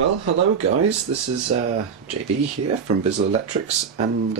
Well, hello guys, this is JB here from Bizzle Electrics, and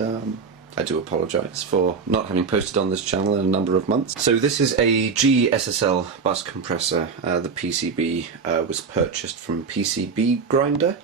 I do apologise for not having posted on this channel in a number of months. So this is a GSSL Buss Compressor. The PCB was purchased from PCB Grinder,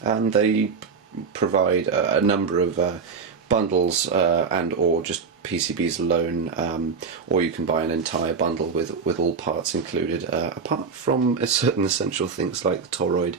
and they provide a number of bundles and or just PCBs alone, or you can buy an entire bundle with all parts included, apart from certain essential things like the toroid.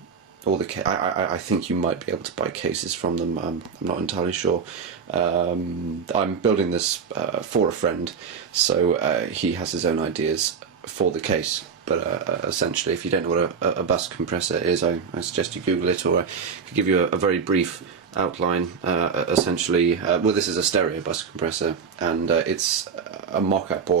Or I think you might be able to buy cases from them. I'm not entirely sure. I'm building this for a friend, so he has his own ideas for the case. But essentially, if you don't know what a bus compressor is, I suggest you Google it, or I could give you a very brief outline. Essentially, well, this is a stereo bus compressor, and it's a mock-up, or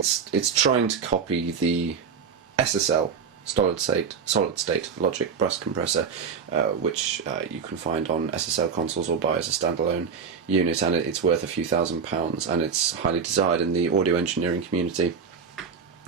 it's trying to copy the SSL solid state logic bus compressor, which you can find on SSL consoles or buy as a standalone unit, and it's worth a few £1000s, and it's highly desired in the audio engineering community.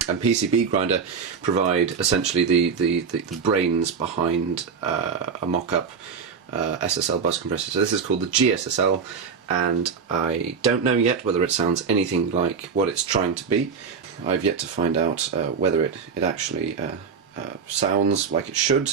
And PCB Grinder provide essentially the brains behind a mock-up SSL bus compressor. So this is called the GSSL, and I don't know yet whether it sounds anything like what it's trying to be. I've yet to find out whether it actually sounds like it should.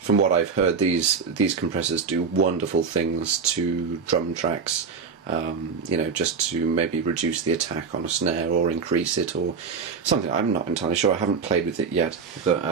From what I've heard, these compressors do wonderful things to drum tracks, you know, just to maybe reduce the attack on a snare or increase it or something. I'm not entirely sure, I haven't played with it yet, but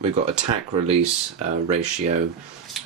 we've got attack release ratio,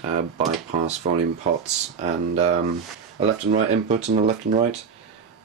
bypass volume pots, and a left and right input and a left and right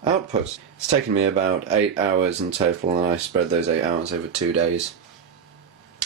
output. It's taken me about 8 hours in total, and I spread those 8 hours over 2 days.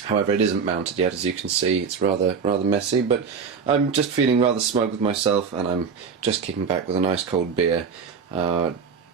However, it isn't mounted yet, as you can see. It's rather messy, but I'm just feeling rather smug with myself, and I'm just kicking back with a nice cold beer,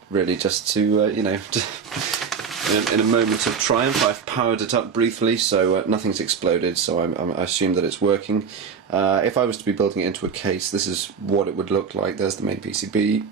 really just to, you know, in a moment of triumph. I've powered it up briefly, so nothing's exploded, so I assume that it's working. If I was to be building it into a case, this is what it would look like. There's the main PCB,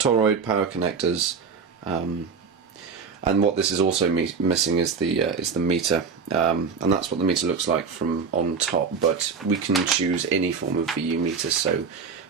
toroid power connectors, and what this is also missing is the meter, and that's what the meter looks like from on top. But we can choose any form of VU meter. So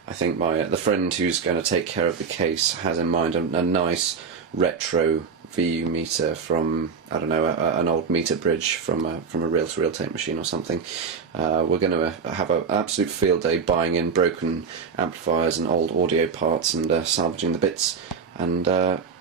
I think the friend who's going to take care of the case has in mind a nice retro VU meter from, I don't know, an old meter bridge from a reel-to-reel tape machine or something. We're going to have an absolute field day buying in broken amplifiers and old audio parts and salvaging the bits and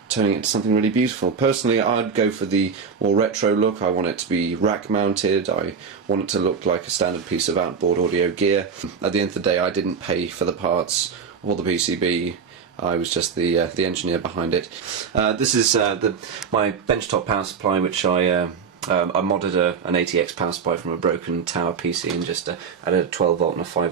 turning it into something really beautiful. Personally, I'd go for the more retro look. I want it to be rack mounted. I want it to look like a standard piece of outboard audio gear. At the end of the day, I didn't pay for the parts or the PCB. I was just the engineer behind it. This is my benchtop power supply, which I modded an ATX power supply from a broken tower PC and just added a 12 volt and a 5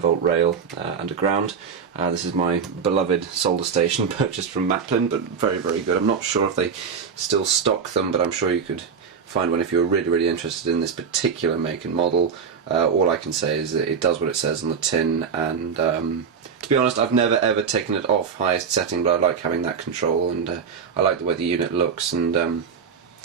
volt rail underground. This is my beloved solder station, purchased from Maplin, but very good. I'm not sure if they still stock them, but I'm sure you could find one if you were really interested in this particular make and model. All I can say is that it does what it says on the tin, and to be honest, I've never ever taken it off highest setting, but I like having that control, and I like the way the unit looks, and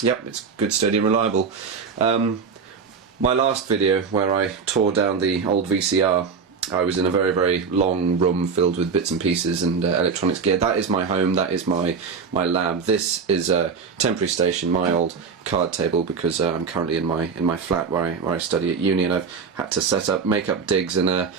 yep, it's good, steady, reliable. My last video, where I tore down the old VCR, I was in a very long room filled with bits and pieces and electronics gear. That is my home, that is my lab. This is a temporary station, my old card table, because I'm currently in my flat where I study at uni, and I've had to set up, make up digs in my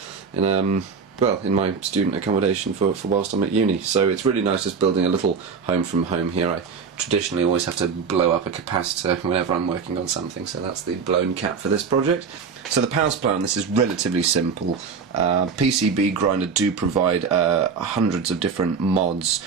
student accommodation for whilst I'm at uni. So it's really nice just building a little home from home here. I traditionally always have to blow up a capacitor whenever I'm working on something, so that's the blown cap for this project. So the power supply on this is relatively simple. PCB Grinder do provide hundreds of different mods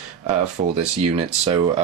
for this unit, so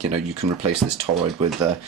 you know, you can replace this toroid with a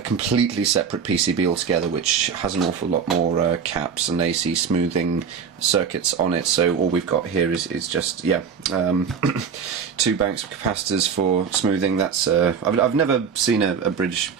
completely separate PCB altogether, which has an awful lot more caps and AC smoothing circuits on it. So all we've got here is just 2 banks of capacitors for smoothing. That's I've never seen a bridge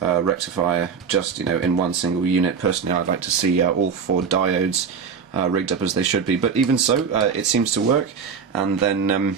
rectifier just, you know, in one single unit. Personally, I'd like to see all 4 diodes rigged up as they should be, but even so, it seems to work. And then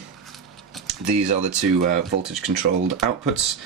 these are the 2 voltage controlled outputs,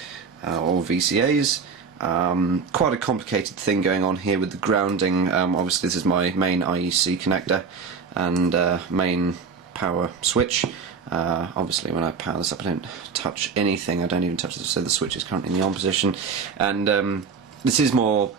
or VCAs, Quite a complicated thing going on here with the grounding. Obviously this is my main IEC connector and main power switch. Obviously when I power this up I don't touch anything, I don't even touch this, so the switch is currently in the on position, and this is more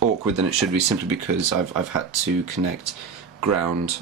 awkward than it should be simply because I've had to connect ground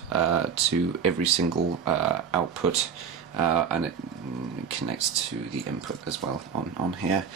to every single output, and it connects to the input as well on here.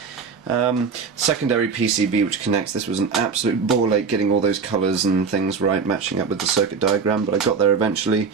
Secondary PCB which connects, this was an absolute ball ache getting all those colours and things right, matching up with the circuit diagram, but I got there eventually.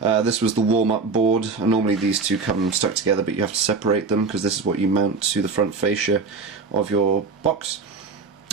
This was the warm-up board, and normally these two come stuck together, but you have to separate them because this is what you mount to the front fascia of your box.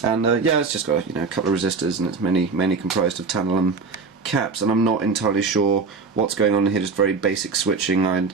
And yeah, it's just got a couple of resistors, and it's mainly comprised of tantalum caps, and I'm not entirely sure what's going on here, just very basic switching. I'd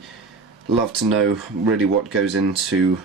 love to know really what goes into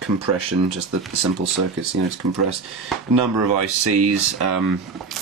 compression, just the simple circuits, to compress a number of ICs,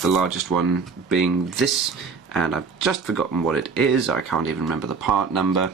the largest one being this, and I've just forgotten what it is, I can't even remember the part number,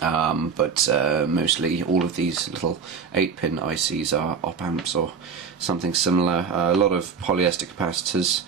but mostly all of these little 8-pin ICs are op-amps or something similar, a lot of polyester capacitors,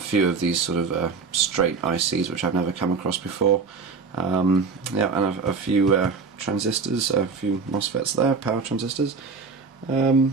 few of these sort of straight ICs which I've never come across before. Yeah, and a few transistors, a few MOSFETs there, power transistors. Yeah, and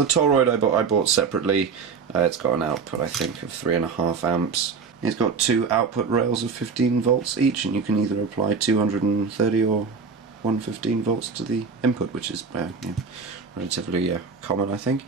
the toroid I bought separately. It's got an output, I think, of 3.5 amps. It's got two output rails of 15 volts each, and you can either apply 230 or 115 volts to the input, which is relatively common, I think.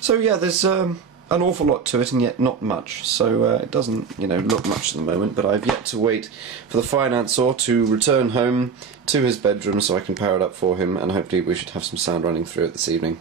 So yeah, there's an awful lot to it, and yet not much, so it doesn't look much at the moment, but I've yet to wait for the financier to return home to his bedroom so I can power it up for him, and hopefully we should have some sound running through it this evening.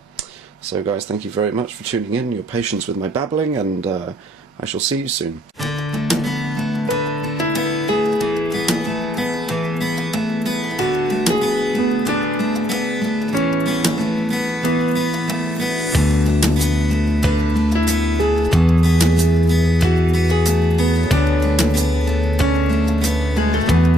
So guys, thank you very much for tuning in, your patience with my babbling, and I shall see you soon.